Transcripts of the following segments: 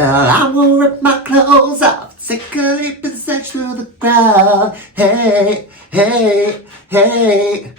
I will rip my clothes off, take a leap and search through the crowd. Hey, hey, hey.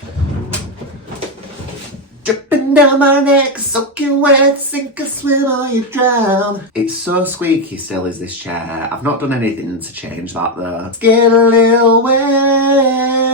Dripping down my neck, soaking wet, sink or swim or you drown. It's so squeaky still, is this chair. I've not done anything to change that though. It's getting a little wet.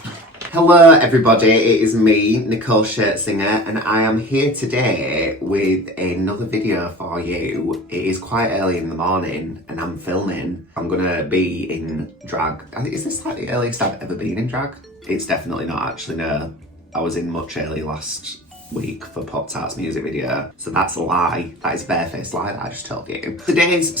Hello everybody, it is me, Nicole Shirtsinger, and I am here today with another video for you. It is quite early in the morning and I'm filming. I'm gonna be in drag. Is this like the earliest I've ever been in drag? It's definitely not actually, no. I was in much early last week for Pop Tart's music video. So that's a lie. That is a barefaced lie that I just told you. Today's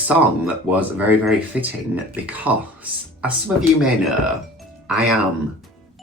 song was very, very fitting because, as some of you may know, I am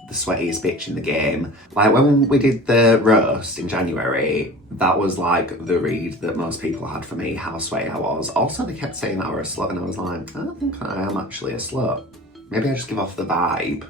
the sweatiest bitch in the game. Like when we did the roast in January, that was like the read that most people had for me, how sweaty I was. Also, they kept saying that I was a slut and I was like, I don't think I am actually a slut. Maybe I just give off the vibe.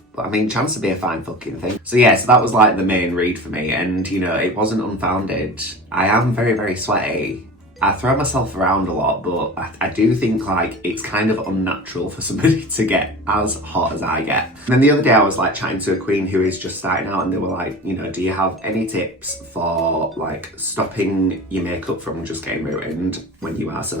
But I mean, chance to be a fine fucking thing. So yeah, so that was like the main read for me, and you know, it wasn't unfounded. I am very, very sweaty. I throw myself around a lot, but I do think like it's kind of unnatural for somebody to get as hot as I get. And then the other day I was like chatting to a queen who is just starting out, and they were like, you know, do you have any tips for like stopping your makeup from just getting ruined when you are so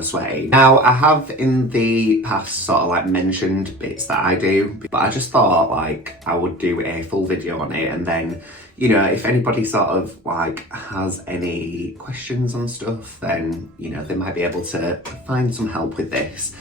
sweaty? Now, I have in the past sort of like mentioned bits that I do, but I just thought like I would do a full video on it, and then, you know, if anybody sort of like has any questions on stuff, then, you know, they might be able to find some help with this.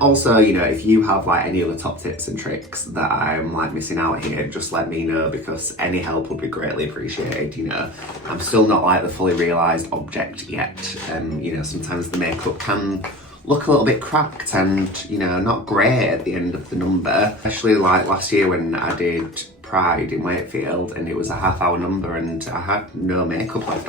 Also, you know, if you have like any other top tips and tricks that I'm like missing out here, just let me know, because any help would be greatly appreciated. You know, I'm still not like the fully realised object yet. You know, sometimes the makeup can look a little bit cracked and, you know, not great at the end of the number. Especially like last year when I did Pride in Wakefield and it was a half-hour number and I had no makeup left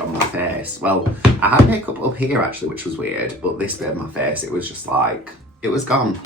on my face. Well, I had makeup up here actually, which was weird, but this bit of my face, it was just like, it was gone.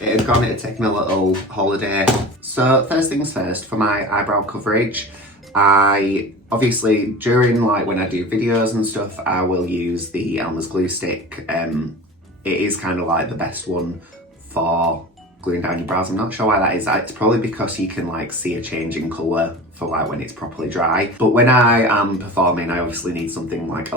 It had gone, it had taken a little holiday. So first things first, for my eyebrow coverage, I obviously during like when I do videos and stuff, I will use the Elmer's glue stick. It is kind of like the best one for gluing down your brows. I'm not sure why that is. It's probably because you can like see a change in colour for like when it's properly dry. But when I am performing, I obviously need something like a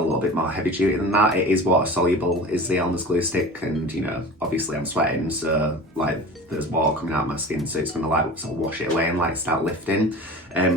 little bit more heavy duty than that. It is water soluble, is the Elmer's glue stick, and you know, obviously I'm sweating, so like there's water coming out of my skin, so it's gonna like sort of wash it away and like start lifting.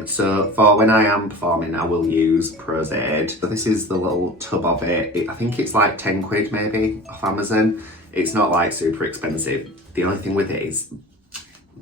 So for when I am performing, I will use Prozaid. So this is the little tub of it. I think it's like 10 quid maybe off Amazon. It's not like super expensive. The only thing with it is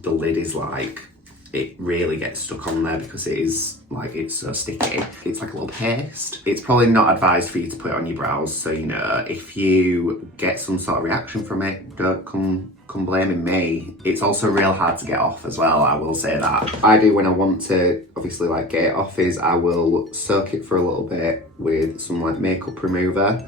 the lid is like, it really gets stuck on there because it is like, it's so sticky. It's like a little paste. It's probably not advised for you to put it on your brows. So, you know, if you get some sort of reaction from it, don't come blaming me. It's also real hard to get off as well, I will say that. I do when I want to obviously like get it off is I will soak it for a little bit with some like makeup remover,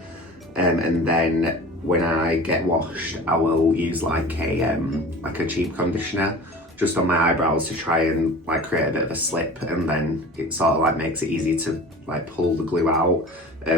and then when I get washed, I will use like a cheap conditioner just on my eyebrows to try and like create a bit of a slip, and then it sort of like makes it easy to like pull the glue out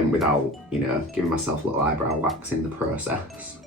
without, you know, giving myself a little eyebrow wax in the process.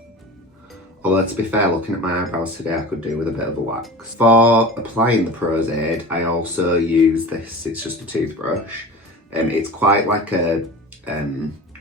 Although to be fair, looking at my eyebrows today, I could do with a bit of a wax. For applying the Prozaid, I also use this, it's just a toothbrush. It's quite like a,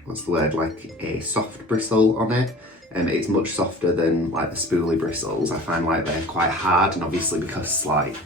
what's the word, like a soft bristle on it. It's much softer than like the spoolie bristles. I find like they're quite hard, and obviously because like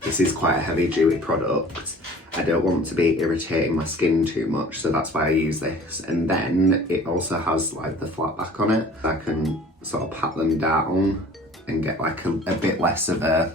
this is quite a heavy duty product, I don't want to be irritating my skin too much, so that's why I use this. And then it also has like the flat back on it. I can sort of pat them down and get like a bit less of a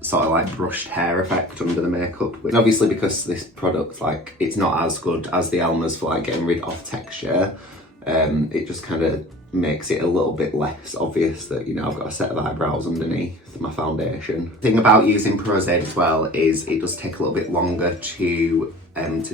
sort of like brushed hair effect under the makeup. And obviously because this product, like it's not as good as the Elmer's for like getting rid of texture, it just kind of makes it a little bit less obvious that, you know, I've got a set of eyebrows underneath my foundation. The thing about using Prozaid as well is it does take a little bit longer to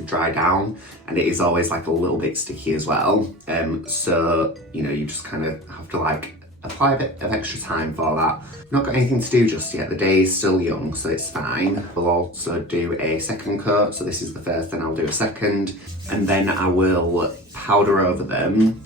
dry down, and it is always like a little bit sticky as well. So, you know, you just kind of have to like apply a bit of extra time for that. Not got anything to do just yet, the day is still young, so it's fine. We'll also do a second coat, so this is the first, then I'll do a second, and then I will powder over them,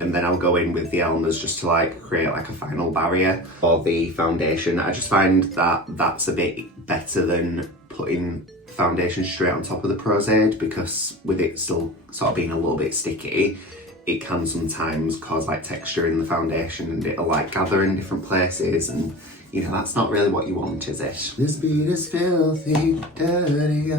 and then I'll go in with the Elmers just to like create like a final barrier for the foundation. I just find that that's a bit better than putting foundation straight on top of the Pros-Aid, because with it still sort of being a little bit sticky, it can sometimes cause like texture in the foundation and it'll like gather in different places, and you know, that's not really what you want, is it? This beat is filthy, dirty, I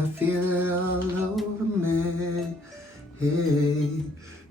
feel it all over me. Hey,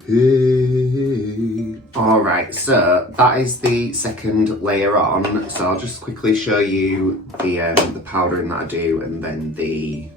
hey. Alright, so that is the second layer on. So I'll just quickly show you the powdering that I do, and then the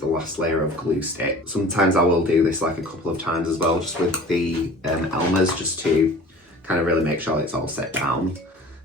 last layer of glue stick. Sometimes I will do this like a couple of times as well, just with the Elmers, just to kind of really make sure it's all set down.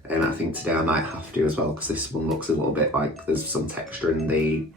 And I think today I might have to as well, because this one looks a little bit like there's some texture in the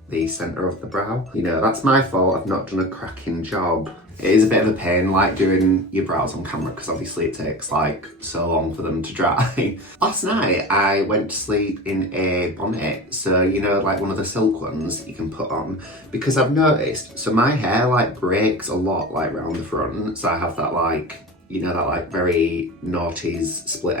centre of the brow. You know, that's my fault, I've not done a cracking job. It is a bit of a pain like doing your brows on camera, because obviously it takes like so long for them to dry. Last night I went to sleep in a bonnet, so you know, like one of the silk ones that you can put on, because I've noticed, so my hair like breaks a lot like round the front, so I have that like, you know, that like very noughties split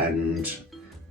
end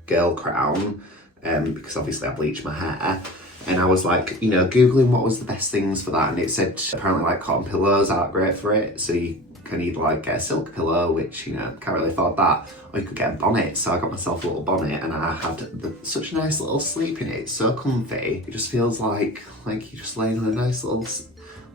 girl crown, because obviously I bleach my hair. And I was like, you know, Googling what was the best things for that, and it said apparently like cotton pillows aren't great for it, so you can either like get a silk pillow, which, you know, can't really afford that, or you could get a bonnet. So I got myself a little bonnet, and I had such a nice little sleep in it. It's so comfy. It just feels like you're just laying on a nice little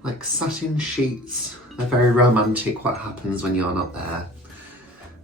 like satin sheets. They're very romantic, what happens when you're not there.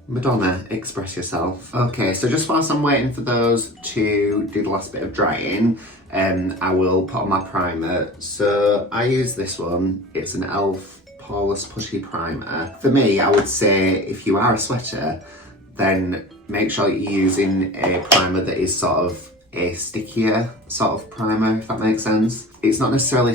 Madonna, express yourself. Okay, so just whilst I'm waiting for those to do the last bit of drying, I will put on my primer. So I use this one. It's an e.l.f. Poreless Putty Primer. For me, I would say if you are a sweater, then make sure you're using a primer that is sort of a stickier sort of primer, if that makes sense. It's not necessarily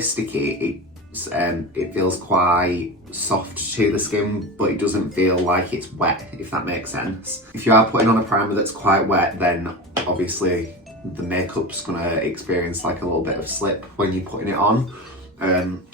sticky. It feels quite soft to the skin, but it doesn't feel like it's wet, if that makes sense. If you are putting on a primer that's quite wet, then obviously the makeup's gonna experience like a little bit of slip when you're putting it on,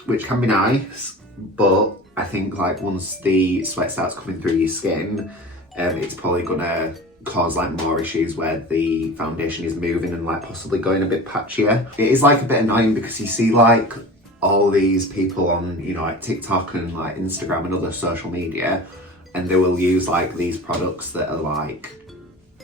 which can be nice, but I think like once the sweat starts coming through your skin, it's probably gonna cause like more issues where the foundation is moving and like possibly going a bit patchier. It is like a bit annoying because you see like all these people on, you know, like TikTok and like Instagram and other social media, and they will use like these products that are like,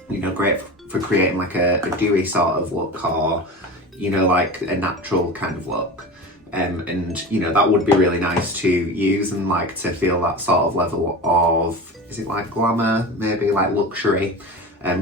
you know, great for creating like a dewy sort of look, or, you know, like a natural kind of look. And, you know, that would be really nice to use and like to feel that sort of level of, is it like glamour, maybe like luxury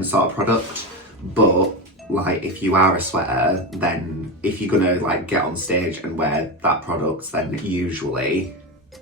sort of product. But like if you are a sweater, then if you're gonna like get on stage and wear that product, then usually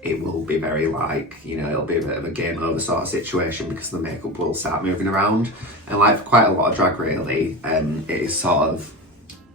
it will be very like, you know, it'll be a bit of a game over sort of situation, because the makeup will start moving around. And like for quite a lot of drag really, it is sort of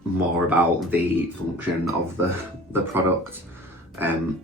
more about the function of the product,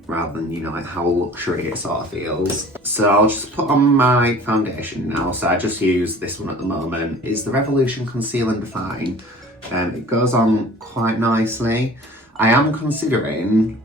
rather than, you know, like how luxury it sort of feels. So I'll just put on my foundation now. So I just use this one at the moment. It's the Revolution Conceal and Define. It goes on quite nicely. I am considering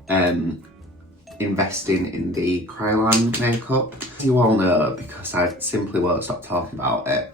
investing in the Kryolan makeup. As you all know, because I simply won't stop talking about it,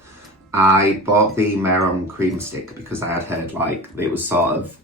I bought the Meron cream stick because I had heard like it was sort of,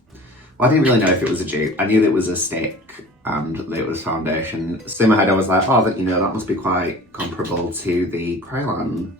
well, I didn't really know if it was a dupe. I knew that it was a stick and that it was foundation. So in my head I was like, oh, that, you know, that must be quite comparable to the Kryolan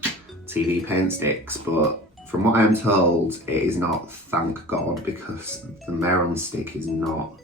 TV paint sticks, but from what I am told, it is not, thank God, because the Meron stick is not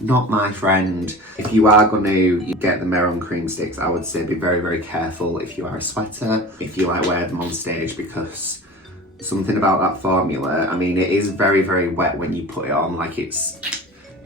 my friend. If you are going to get the Meron cream sticks, I would say be very, very careful if you are a sweater, if you like wear them on stage, because something about that formula, I mean, it is very, very wet when you put it on. Like it's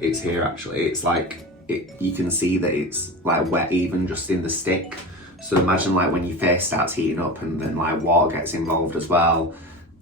here actually, it's like, you can see that it's like wet even just in the stick. So imagine like when your face starts heating up and then like water gets involved as well,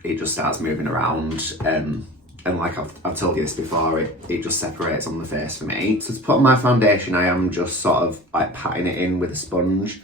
it just starts moving around. And like I've told you this before, it just separates on the face for me. So to put on my foundation, I am just sort of like patting it in with a sponge.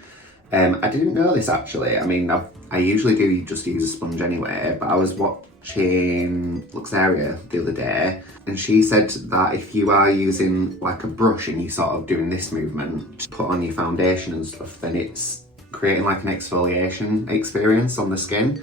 I didn't know this actually. I mean, I usually do just use a sponge anyway, but I was watching Luxaria the other day, and she said that if you are using like a brush and you sort of doing this movement to put on your foundation and stuff, then it's creating like an exfoliation experience on the skin.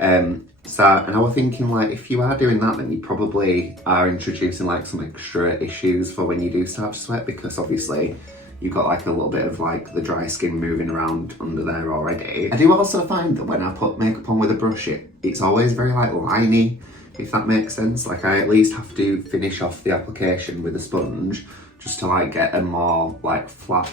And I was thinking, like, if you are doing that, then you probably are introducing like some extra issues for when you do start to sweat, because obviously you've got like a little bit of like the dry skin moving around under there already. I do also find that when I put makeup on with a brush, it's always very like liney, if that makes sense. Like I at least have to finish off the application with a sponge just to like get a more like flat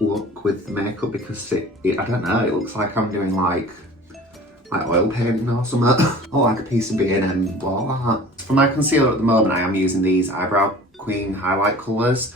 look with the makeup, because I don't know, it looks like I'm doing like oil painting or something. Or like a piece of B&M wall art. For my concealer at the moment, I am using these Eyebrow Queen highlight colours.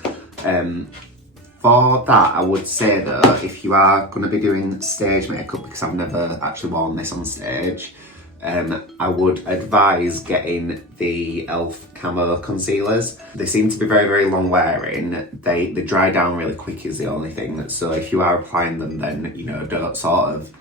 For that, I would say that if you are going to be doing stage makeup, because I've never actually worn this on stage, I would advise getting the e.l.f. Camo concealers. They seem to be very, very long wearing. They dry down really quick is the only thing. So if you are applying them, then, you know, don't sort of,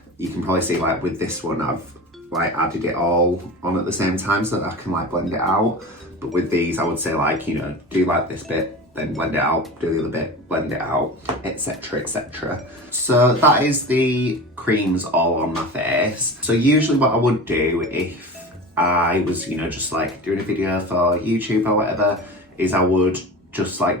you can probably see like with this one, I've like added it all on at the same time so that I can like blend it out. But with these, I would say like, you know, do like this bit, then blend it out, do the other bit, blend it out, etc, etc. So that is the creams all on my face. So usually what I would do if I was, you know, just like doing a video for YouTube or whatever, is I would just like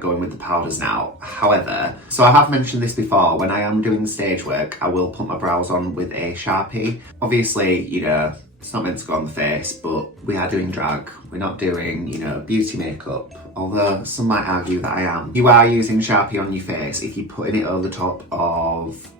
going with the powders now. However, so I have mentioned this before, when I am doing stage work, I will put my brows on with a Sharpie. Obviously, you know, it's not meant to go on the face, but we are doing drag. We're not doing, you know, beauty makeup. Although some might argue that I am. You are using Sharpie on your face. If you're putting it over the top of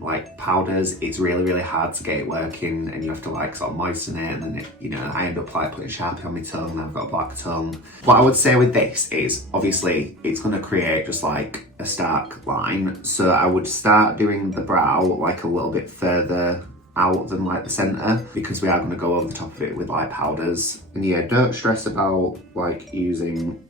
like powders, it's really, really hard to get it working, and you have to like sort of moisten it, and then it, you know, I end up like putting Sharpie on my tongue, and I've got a black tongue. What I would say with this is, obviously, it's going to create just like a stark line. So I would start doing the brow like a little bit further out than like the centre, because we are going to go over the top of it with like powders. And yeah, don't stress about like using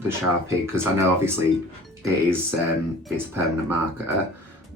the Sharpie, because I know obviously it is it's a permanent marker,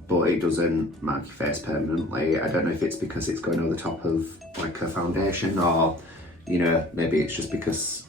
but it doesn't mark your face permanently. I don't know if it's because it's going over the top of like a foundation, or, you know, maybe it's just because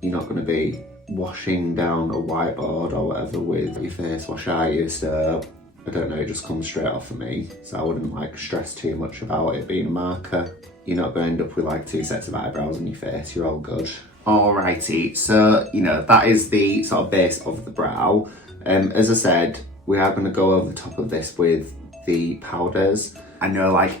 you're not going to be washing down a whiteboard or whatever with your face wash, are you? So I don't know, it just comes straight off for me. So I wouldn't like stress too much about it being a marker. You're not going to end up with like 2 sets of eyebrows on your face, you're all good. Alrighty, so, you know, that is the sort of base of the brow. As I said, we are going to go over the top of this with the powders. I know like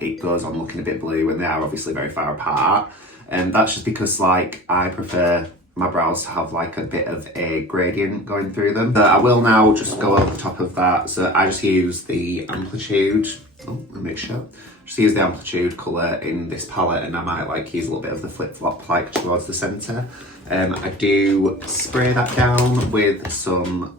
it goes on looking a bit blue when they are obviously very far apart. And that's just because like I prefer my brows to have like a bit of a gradient going through them. So I will now just go over the top of that. So I just use the Amplitude, let me make sure. Just use the Amplitude colour in this palette, and I might like use a little bit of the Flip Flop like towards the centre. I do spray that down with some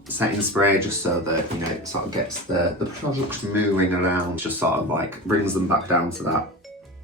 setting spray just so that, you know, it sort of gets the products moving around, just sort of like brings them back down to that,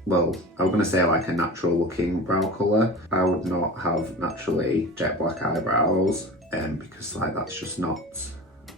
well, I'm going to say like a natural looking brow colour. I would not have naturally jet black eyebrows because like that's just not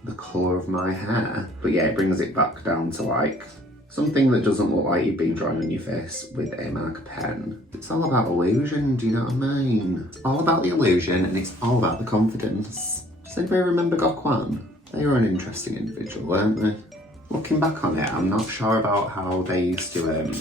the colour of my hair. But yeah, it brings it back down to like something that doesn't look like you've been drawing on your face with a marker pen. It's all about illusion, do you know what I mean? It's all about the illusion, and it's all about the confidence. Does anybody remember Gokwan? They were an interesting individual, weren't they? Looking back on it, I'm not sure about how they used to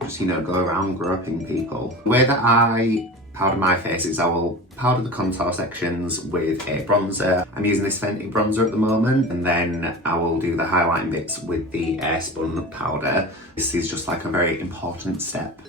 just, you know, go around groping people. The way that I powder my face is I will powder the contour sections with a bronzer. I'm using this Fenty bronzer at the moment, and then I will do the highlighting bits with the airspun powder. This is just like a very important step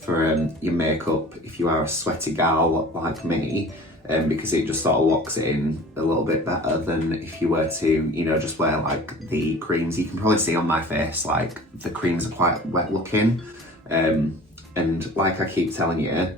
for your makeup if you are a sweaty gal like me, because it just sort of locks it in a little bit better than if you were to, you know, just wear like the creams. You can probably see on my face like the creams are quite wet looking, and like I keep telling you,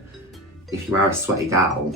if you are a sweaty gal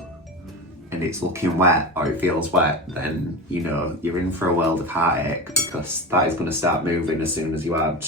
and it's looking wet or it feels wet, then, you know, you're in for a world of heartache, because that is going to start moving as soon as you add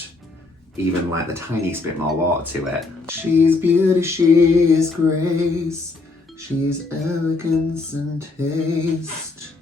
even like the tiniest bit more water to it. She's beauty, she is grace, she's elegance and taste.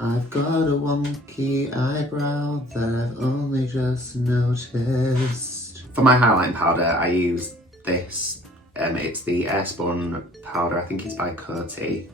I've got a wonky eyebrow that I've only just noticed. For my highlighting powder, I use this. It's the Airspun powder. I think it's by Coty.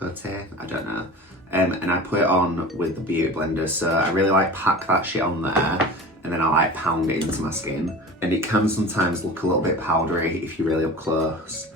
I don't know. And I put it on with the beauty blender. So I really like pack that shit on there, and then I like pound it into my skin. And it can sometimes look a little bit powdery if you're really up close.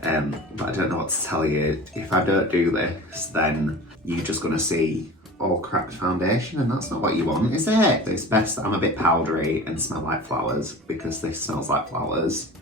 But I don't know what to tell you. If I don't do this, then you're just gonna see all cracked foundation, and that's not what you want, is it? It's best that I'm a bit powdery and smell like flowers, because this smells like flowers.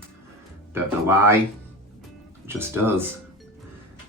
Don't know why, it just does.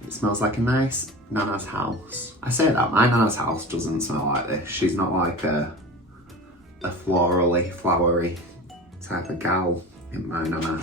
It smells like a nice Nana's house. I say that, my Nana's house doesn't smell like this. She's not like a florally, flowery type of gal in my Nana.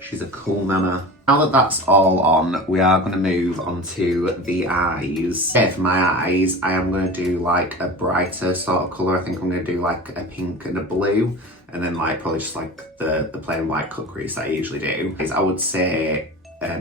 She's a cool Nana. Now that that's all on, we are going to move on to the eyes. For my eyes, I am going to do like a brighter sort of colour. I think I'm going to do like a pink and a blue, and then like probably just like the plain white cut crease that I usually do. I would say, I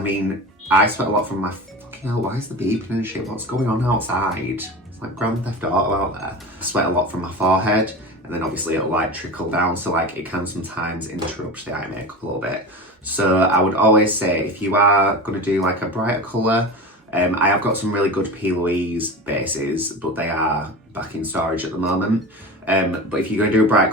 mean, I sweat a lot from my, fucking hell, why is the beeping and shit? What's going on outside? It's like Grand Theft Auto out there. I sweat a lot from my forehead, and then obviously it'll like trickle down, so like it can sometimes interrupt the eye makeup a little bit. So I would always say, if you are going to do like a brighter colour, I have got some really good P. Louise bases, but they are back in storage at the moment. But if you're going to do a bright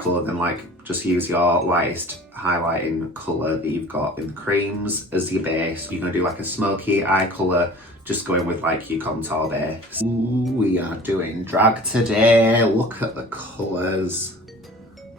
colour, then like just use your lightest highlighting colour that you've got in the creams as your base. You're going to do like a smoky eye colour, just going with like your contour base. Ooh, we are doing drag today. Look at the colours.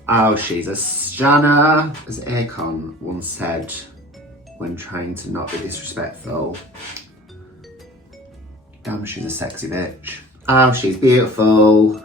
Oh, she's a stunner. As Akon once said when trying to not be disrespectful, damn, she's a sexy bitch. Oh, she's beautiful.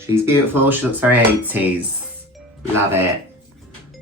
She's beautiful, she looks very 80s. Love it.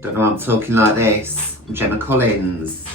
Don't know why I'm talking like this. I'm Gemma Collins.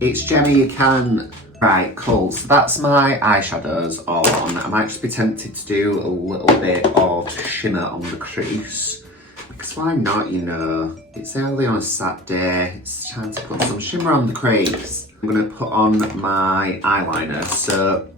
It's Gemma, you can. Right, cool. So that's my eyeshadows all on. I might just be tempted to do a little bit of shimmer on the crease. Because why not, you know? It's early on a Saturday. It's time to put some shimmer on the crease. I'm going to put on my eyeliner. So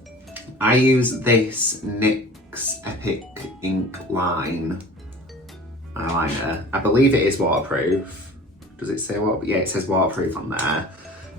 I use this NYX Epic Ink Line eyeliner. I believe it is waterproof. Does it say what? Yeah, it says waterproof on there.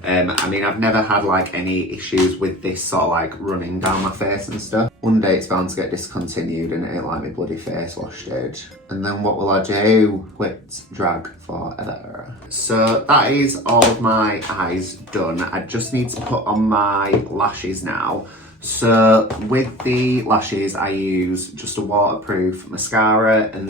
I mean, I've never had like any issues with this sort of like running down my face and stuff. One day it's bound to get discontinued and it ain't like my bloody face wash did. And then what will I do? Quit drag forever. So that is all of my eyes done. I just need to put on my lashes now. So with the lashes, I use just a waterproof mascara, and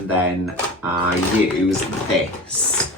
then I use this.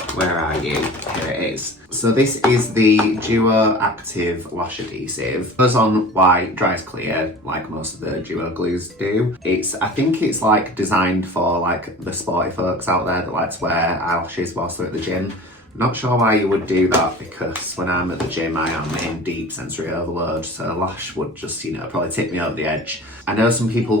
Where are you? Here it is. So this is the Duo Active Lash Adhesive. Goes on white, dries clear, like most of the Duo glues do. I think it's like designed for like the sporty folks out there that like to wear eyelashes whilst they're at the gym. Not sure why you would do that, because when I'm at the gym I am in deep sensory overload, so a lash would just, you know, probably tip me over the edge. I know some people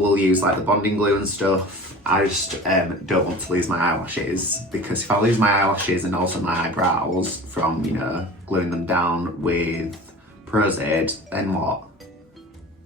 will use like the bonding glue and stuff. I just don't want to lose my eyelashes, because if I lose my eyelashes and also my eyebrows from, you know, gluing them down with Prozade, then what?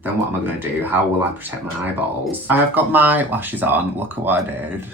Then what am I going to do? How will I protect my eyeballs? I have got my lashes on. Look at what I did.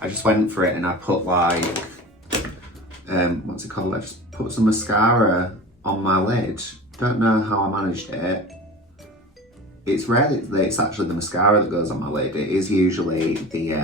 I just went for it and I put like, what's it called? I just put some mascara on my lid. Don't know how I managed it. It's rare that it's actually the mascara that goes on my lid. It is usually the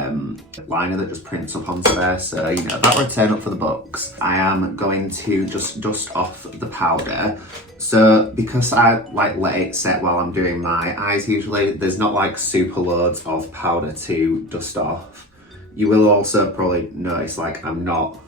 liner that just prints up onto there. So, you know, that would turn up for the books. I am going to just dust off the powder. So because I like let it set while I'm doing my eyes usually, there's not like super loads of powder to dust off. You will also probably notice like I'm not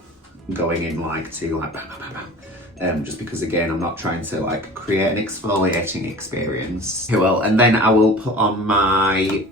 going in like to like bam, bam, bam, bam. Just because again I'm not trying to like create an exfoliating experience. Okay, well, and then I will put on my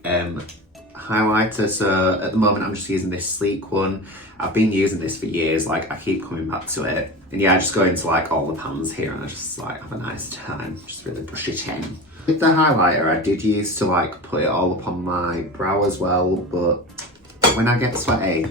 highlighter. So at the moment I'm just using this sleek one. I've been using this for years, like I keep coming back to it. And yeah, I just go into like all the pans here and I just like have a nice time, just really brush it in. With the highlighter I did use to like put it all up on my brow as well, but when I get sweaty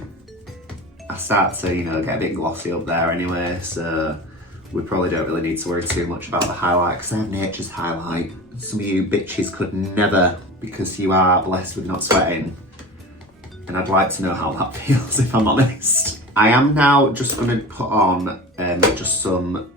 I start to, you know, get a bit glossy up there anyway, so we probably don't really need to worry too much about the highlight because I have nature's highlight. Some of you bitches could never, because you are blessed with not sweating. And I'd like to know how that feels, if I'm honest. I am now just going to put on just some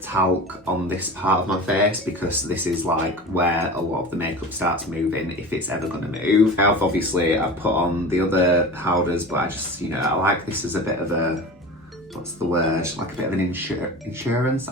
talc on this part of my face, because this is like where a lot of the makeup starts moving, if it's ever going to move. I've put on the other powders, but I just, you know, I like this as a bit of a, what's the word, like a bit of an assurance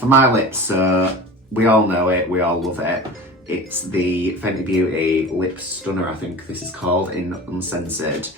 for my lips. So we all know it, we all love it. It's the Fenty Beauty Lip Stunner, I think this is called, in Uncensored.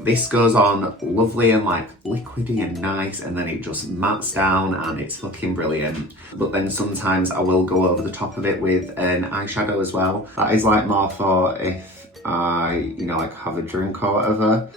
This goes on lovely and like liquidy and nice, and then it just mattes down and it's fucking brilliant. But then sometimes I will go over the top of it with an eyeshadow as well. That is like more for if I, you know, like have a drink or whatever.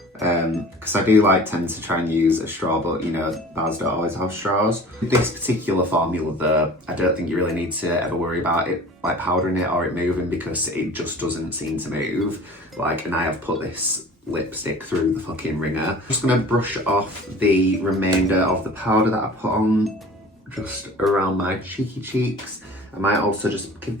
Because I do like tend to try and use a straw, but you know, bars don't always have straws. With this particular formula though, I don't think you really need to ever worry about it like powdering it or it moving, because it just doesn't seem to move. Like, and I have put this lipstick through the fucking ringer. I'm just gonna brush off the remainder of the powder that I put on just around my cheeky cheeks. I might also just give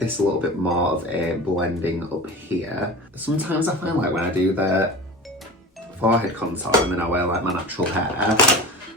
this a little bit more of a blending up here. Sometimes I find like when I do the forehead contour and then I wear like my natural hair,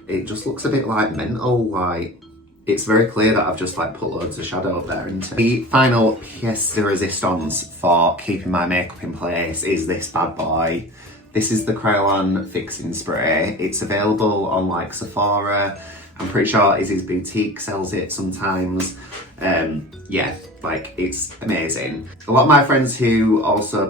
it just looks a bit like mental. Like, it's very clear that I've just like put loads of shadow up there into. The final pièce de résistance for keeping my makeup in place is this bad boy. This is the Kryolan Fixing Spray. It's available on like Sephora. I'm pretty sure Izzy's Boutique sells it sometimes. Yeah, like it's amazing. A lot of my friends who also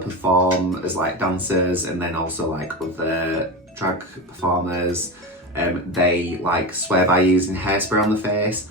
perform as like dancers and then also like other drag performers, they like swear by using hairspray on the face.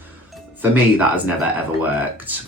For me, that has never ever worked.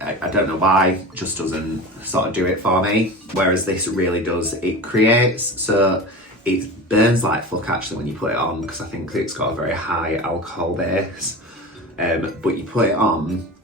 I don't know why, it just doesn't sort of do it for me. Whereas this really does. It creates, so it burns like fuck actually when you put it on, because I think it's got a very high alcohol base. But you put it on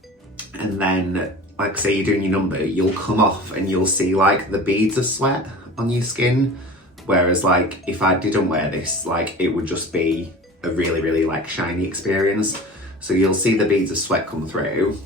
and then, like say you're doing your number, you'll come off and you'll see like the beads of sweat on your skin. Whereas like if I didn't wear this, like it would just be a really, really like shiny experience. So you'll see the beads of sweat come through.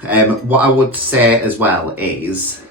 What I would say as well is,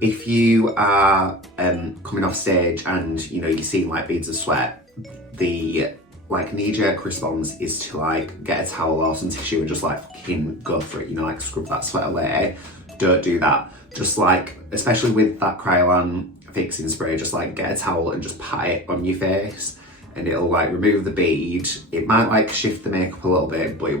if you are coming off stage and you know you're seeing like beads of sweat, the like knee-jerk response is to like get a towel or some tissue and just like fucking go for it, you know, like scrub that sweat away. Don't do that. Just like, especially with that Kryolan Fixing Spray, just like get a towel and just pat it on your face and it'll like remove the bead. It might like shift the makeup a little bit, but it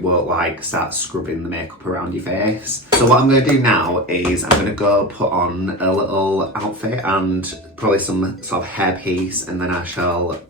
won't like start scrubbing the makeup around your face. So what I'm gonna do now is I'm gonna go put on a little outfit and probably some sort of hairpiece, and then I shall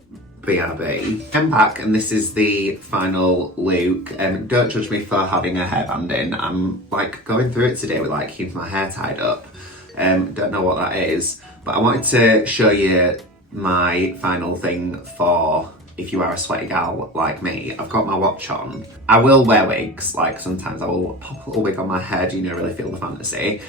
BRB. I'm back and this is the final look. Don't judge me for having a hairband in. I'm like going through it today with like keeping my hair tied up. Don't know what that is, but I wanted to show you my final thing for if you are a sweaty gal like me. I've got my watch on. I will wear wigs, like sometimes I will pop a little wig on my head, you know, really feel the fantasy.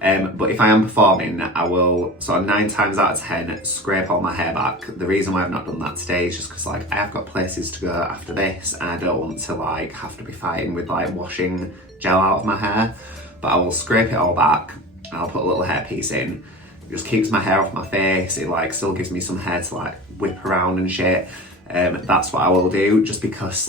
But if I am performing, I will sort of 9 times out of 10 scrape all my hair back. The reason why I've not done that today is just because like I have got places to go after this and I don't want to like have to be fighting with like washing gel out of my hair. But I will scrape it all back and I'll put a little hairpiece in. It just keeps my hair off my face. It like still gives me some hair to like whip around and shit. That's what I will do, just because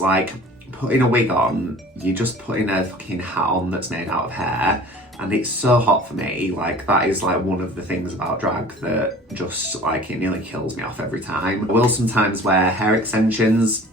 like putting a wig on, you're just putting a fucking hat on that's made out of hair. And it's so hot for me, like that is like one of the things about drag that just like it nearly kills me off every time. I will sometimes wear hair extensions.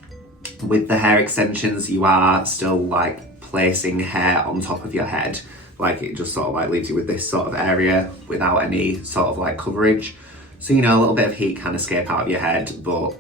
With the hair extensions, you are still like placing hair on top of your head. Like it just sort of like leaves you with this sort of area without any sort of like coverage. So you know, a little bit of heat can escape out of your head, but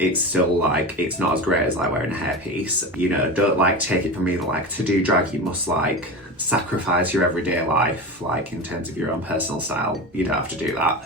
it's still like, it's not as great as like wearing a hairpiece. You know, don't like take it from me that like to do drag you must like sacrifice your everyday life, like in terms of your own personal style. You don't have to do that.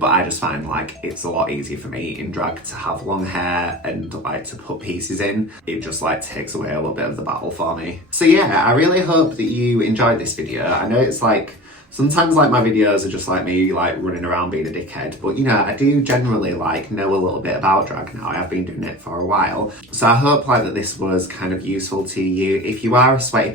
But I just find like it's a lot easier for me in drag to have long hair and like to put pieces in. It just like takes away a little bit of the battle for me. So yeah, I really hope that you enjoyed this video. I know it's like Sometimes like my videos are just like me like running around being a dickhead, but you know, I do generally like know a little bit about drag now. I have been doing it for a while. So I hope like that this was kind of useful to you. If you are a sweaty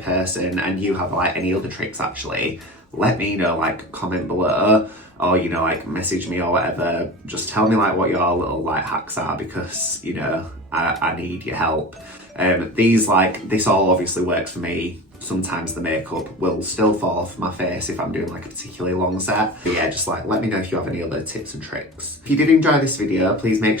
person and you have like any other tricks actually, let me know, like comment below, or you know, like message me or whatever. Just tell me like what your little like hacks are, because you know, I need your help. This all obviously works for me. Sometimes the makeup will still fall off my face if I'm doing like a particularly long set. But yeah, just like let me know if you have any other tips and tricks. If you did enjoy this video, please make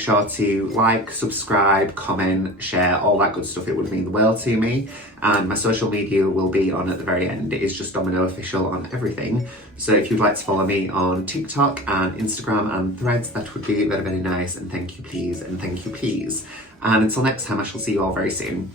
sure to like, subscribe, comment, share, all that good stuff. It would mean the world to me. And my social media will be on at the very end. It is just Domino Official on everything. So if you'd like to follow me on TikTok and Instagram and Threads, that would be very, very nice. And thank you, please. And thank you, please. And until next time, I shall see you all very soon.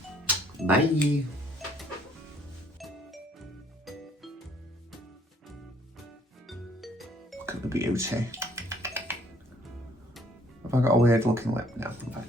Bye. Look at the beauty. Have I got a weird looking lip? No, I'm fine.